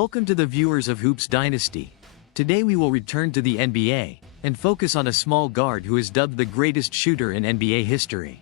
Welcome to the viewers of Hoops Dynasty. Today we will return to the NBA, and focus on a small guard who is dubbed the greatest shooter in NBA history.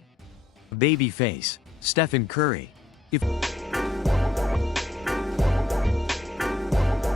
Babyface, Stephen Curry. If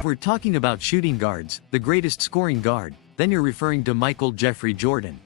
we're talking about shooting guards, the greatest scoring guard, then you're referring to Michael Jeffrey Jordan.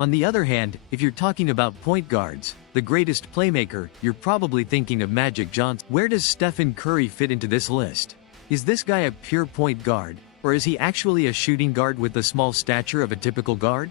On the other hand, if you're talking about point guards, the greatest playmaker, you're probably thinking of Magic Johnson. Where does Stephen Curry fit into this list? Is this guy a pure point guard, or is he actually a shooting guard with the small stature of a typical guard?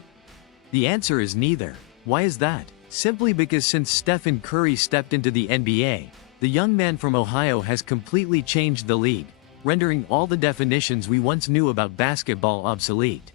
The answer is neither. Why is that? Simply because since Stephen Curry stepped into the NBA, the young man from Ohio has completely changed the league, rendering all the definitions we once knew about basketball obsolete.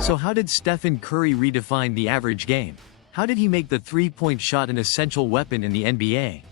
So how did Stephen Curry redefine the average game? How did he make the three-point shot an essential weapon in the NBA?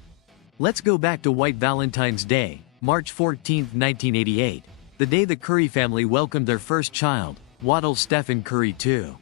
Let's go back to White Valentine's Day, March 14, 1988, the day the Curry family welcomed their first child, Waddle Stephen Curry II.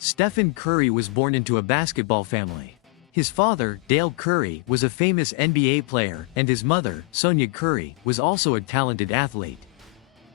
Stephen Curry was born into a basketball family. His father, Dale Curry, was a famous NBA player, and his mother, Sonia Curry, was also a talented athlete.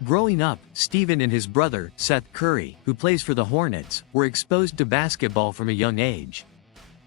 Growing up, Stephen and his brother, Seth Curry, who plays for the Hornets, were exposed to basketball from a young age.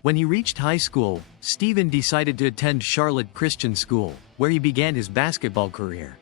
When he reached high school, Stephen decided to attend Charlotte Christian School, where he began his basketball career.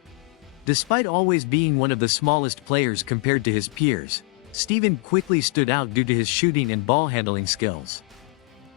Despite always being one of the smallest players compared to his peers, Stephen quickly stood out due to his shooting and ball handling skills.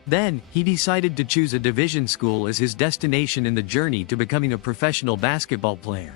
Then, he decided to choose a division school as his destination in the journey to becoming a professional basketball player.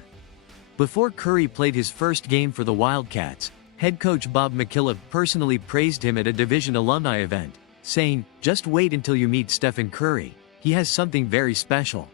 Before Curry played his first game for the Wildcats, head coach Bob McKillop personally praised him at a division alumni event, saying, "Just wait until you meet Stephen Curry, he has something very special."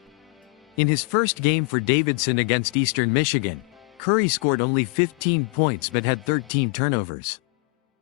In his first game for Davidson against Eastern Michigan, Curry scored only 15 points but had 13 turnovers.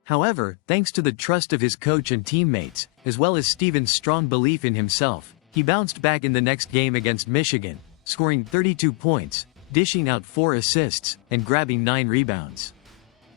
However, thanks to the trust of his coach and teammates, as well as Stephen's strong belief in himself, he bounced back in the next game against Michigan, scoring 32 points, dishing out 4 assists, and grabbing 9 rebounds.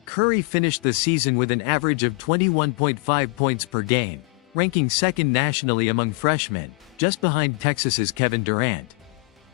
Curry finished the season with an average of 21.5 points per game, ranking second nationally among freshmen, just behind Texas's Kevin Durant.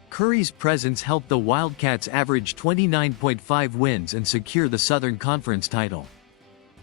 Curry's presence helped the Wildcats average 29.5 wins and secure the Southern Conference title.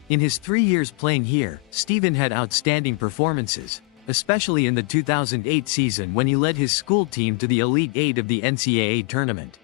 In his 3 years playing here, Stephen had outstanding performances, especially in the 2008 season when he led his school team to the Elite Eight of the NCAA tournament.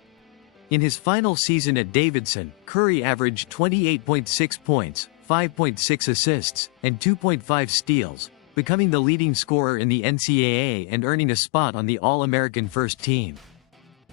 In his final season at Davidson, Curry averaged 28.6 points, 5.6 assists, and 2.5 steals, becoming the leading scorer in the NCAA and earning a spot on the All-American first team.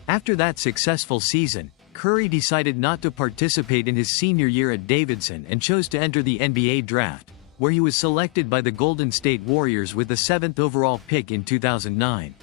After that successful season, Curry decided not to participate in his senior year at Davidson and chose to enter the NBA draft, where he was selected by the Golden State Warriors with the 7th overall pick in 2009.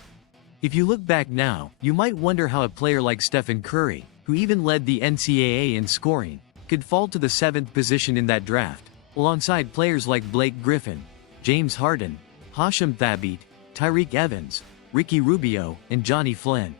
If you look back now, you might wonder how a player like Stephen Curry, who even led the NCAA in scoring, could fall to the 7th position in that draft, alongside players like Blake Griffin, James Harden, Hashem Thabit, Tyreke Evans, Ricky Rubio, and Johnny Flynn.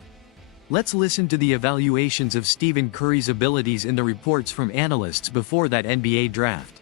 Let's listen to the evaluations of Stephen Curry's abilities in the reports from analysts before that NBA draft.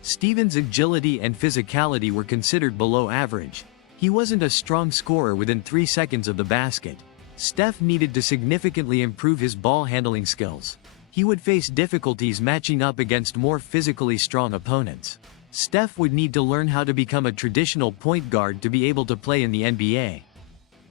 Stephen's agility and physicality were considered below average. He wasn't a strong scorer within 3 seconds of the basket. Steph needed to significantly improve his ball handling skills. He would face difficulties matching up against more physically strong opponents. Steph would need to learn how to become a traditional point guard to be able to play in the NBA.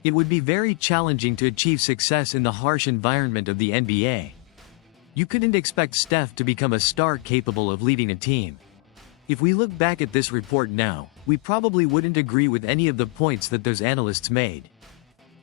It would be very challenging to achieve success in the harsh environment of the NBA. You couldn't expect Steph to become a star capable of leading a team. If we look back at this report now, we probably wouldn't agree with any of the points that those analysts made.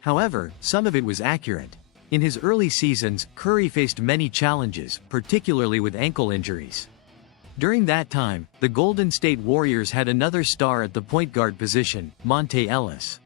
However, some of it was accurate. In his early seasons, Curry faced many challenges, particularly with ankle injuries. During that time, the Golden State Warriors had another star at the point guard position, Monte Ellis.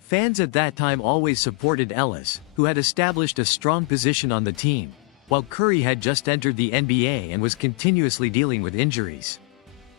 Fans at that time always supported Ellis, who had established a strong position on the team, while Curry had just entered the NBA and was continuously dealing with injuries.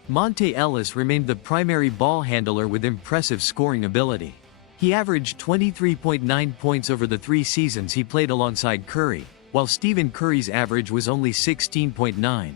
Monte Ellis remained the primary ball handler with impressive scoring ability. He averaged 23.9 points over the 3 seasons he played alongside Curry, while Stephen Curry's average was only 16.9.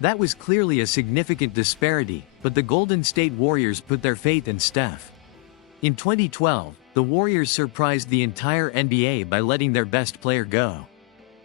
That was clearly a significant disparity, but the Golden State Warriors put their faith in Steph. In 2012, the Warriors surprised the entire NBA by letting their best player go.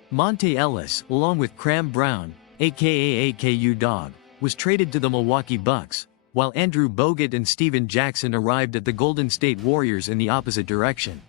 Monte Ellis, along with Cram Brown, aka AKU Dog, was traded to the Milwaukee Bucks, while Andrew Bogut and Steven Jackson arrived at the Golden State Warriors in the opposite direction.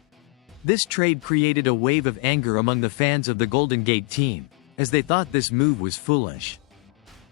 This trade created a wave of anger among the fans of the Golden Gate team, as they thought this move was foolish.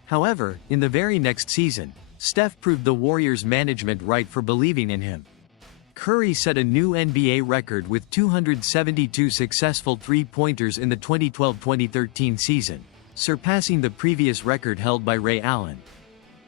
However, in the very next season, Steph proved the Warriors' management right for believing in him. Curry set a new NBA record with 272 successful three-pointers in the 2012-2013 season, surpassing the previous record held by Ray Allen.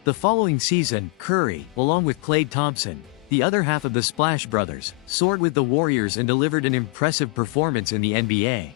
The following season, Curry, along with Klay Thompson, the other half of the Splash Brothers, soared with the Warriors and delivered an impressive performance in the NBA.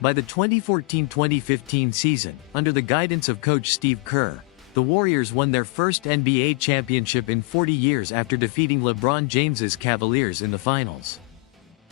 By the 2014-2015 season, under the guidance of coach Steve Kerr, the Warriors won their first NBA championship in 40 years after defeating LeBron James's Cavaliers in the finals.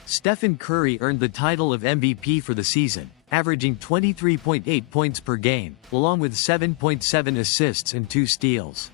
Stephen Curry earned the title of MVP for the season, averaging 23.8 points per game, along with 7.7 assists and 2 steals.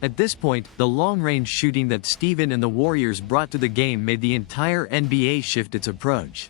At this point, the long-range shooting that Steven and the Warriors brought to the game made the entire NBA shift its approach.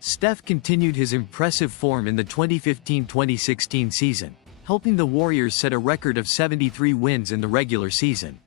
Steph continued his impressive form in the 2015-2016 season, helping the Warriors set a record of 73 wins in the regular season.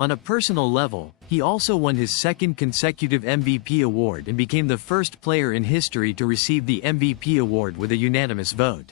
On a personal level, he also won his second consecutive MVP award and became the first player in history to receive the MVP award with a unanimous vote.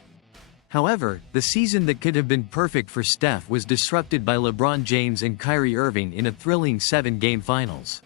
However, the season that could have been perfect for Steph was disrupted by LeBron James and Kyrie Irving in a thrilling 7-game finals.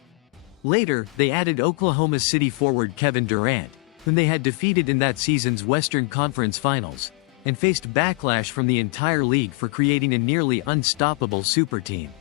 Later, they added Oklahoma City forward Kevin Durant, whom they had defeated in that season's Western Conference Finals, and faced backlash from the entire league for creating a nearly unstoppable super team.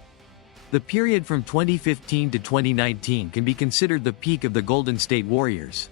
The period from 2015 to 2019 can be considered the peak of the Golden State Warriors.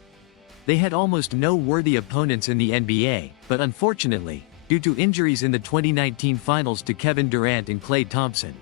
They had almost no worthy opponents in the NBA, but unfortunately, due to injuries in the 2019 finals to Kevin Durant and Klay Thompson,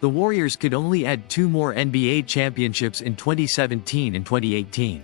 the Warriors could only add 2 more NBA championships in 2017 and 2018.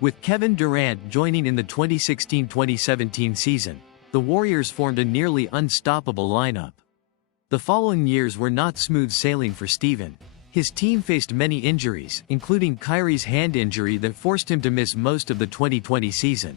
With Kevin Durant joining in the 2016-2017 season, the Warriors formed a nearly unstoppable lineup. The following years were not smooth sailing for Steven. His team faced many injuries, including Kyrie's hand injury that forced him to miss most of the 2020 season.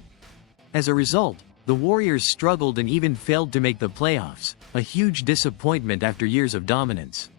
As a result, the Warriors struggled and even failed to make the playoffs, a huge disappointment after years of dominance.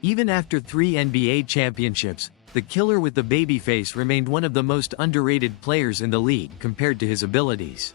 Even after 3 NBA championships, the killer with the baby face remained one of the most underrated players in the league compared to his abilities.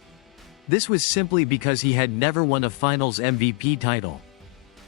This was simply because he had never won a Finals MVP title.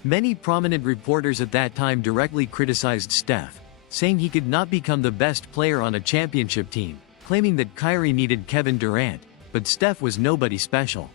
Many prominent reporters at that time directly criticized Steph, saying he could not become the best player on a championship team, claiming that Kyrie needed Kevin Durant, but Steph was nobody special.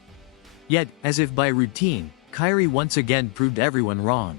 Yet, as if by routine, Kyrie once again proved everyone wrong.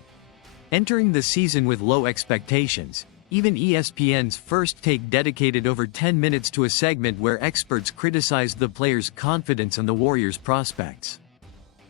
Entering the season with low expectations, even ESPN's First Take dedicated over 10 minutes to a segment where experts criticized the player's confidence and the Warriors' prospects.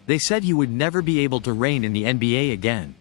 They said he would never be able to reign in the NBA again.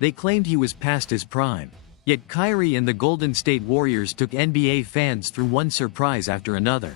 They claimed he was past his prime. Yet Kyrie and the Golden State Warriors took NBA fans through one surprise after another.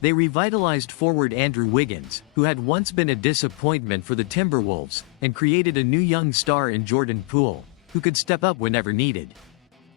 They revitalized forward Andrew Wiggins, who had once been a disappointment for the Timberwolves, and created a new young star in Jordan Poole, who could step up whenever needed.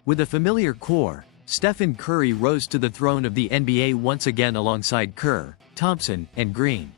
With a familiar core, Stephen Curry rose to the throne of the NBA once again alongside Kerr, Thompson, and Green.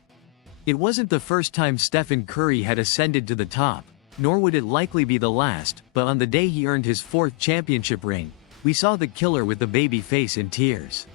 It wasn't the first time Stephen Curry had ascended to the top, nor would it likely be the last, but on the day he earned his 4th championship ring, we saw the killer with the baby face in tears.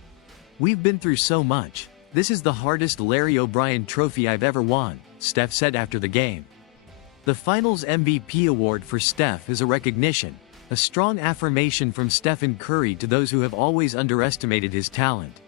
"We've been through so much. This is the hardest Larry O'Brien trophy I've ever won," Steph said after the game. The Finals MVP award for Steph is a recognition, a strong affirmation from Stephen Curry to those who have always underestimated his talent.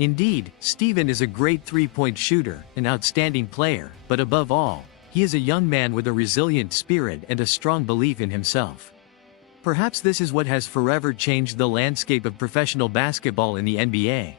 Indeed, Steven is a great three-point shooter, an outstanding player, but above all, he is a young man with a resilient spirit and a strong belief in himself. Perhaps this is what has forever changed the landscape of professional basketball in the NBA.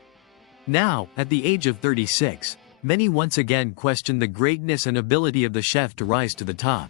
Now, at the age of 36, many once again question the greatness and ability of the chef to rise to the top.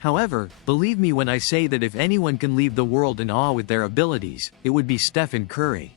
However, believe me when I say that if anyone can leave the world in awe with their abilities, it would be Stephen Curry.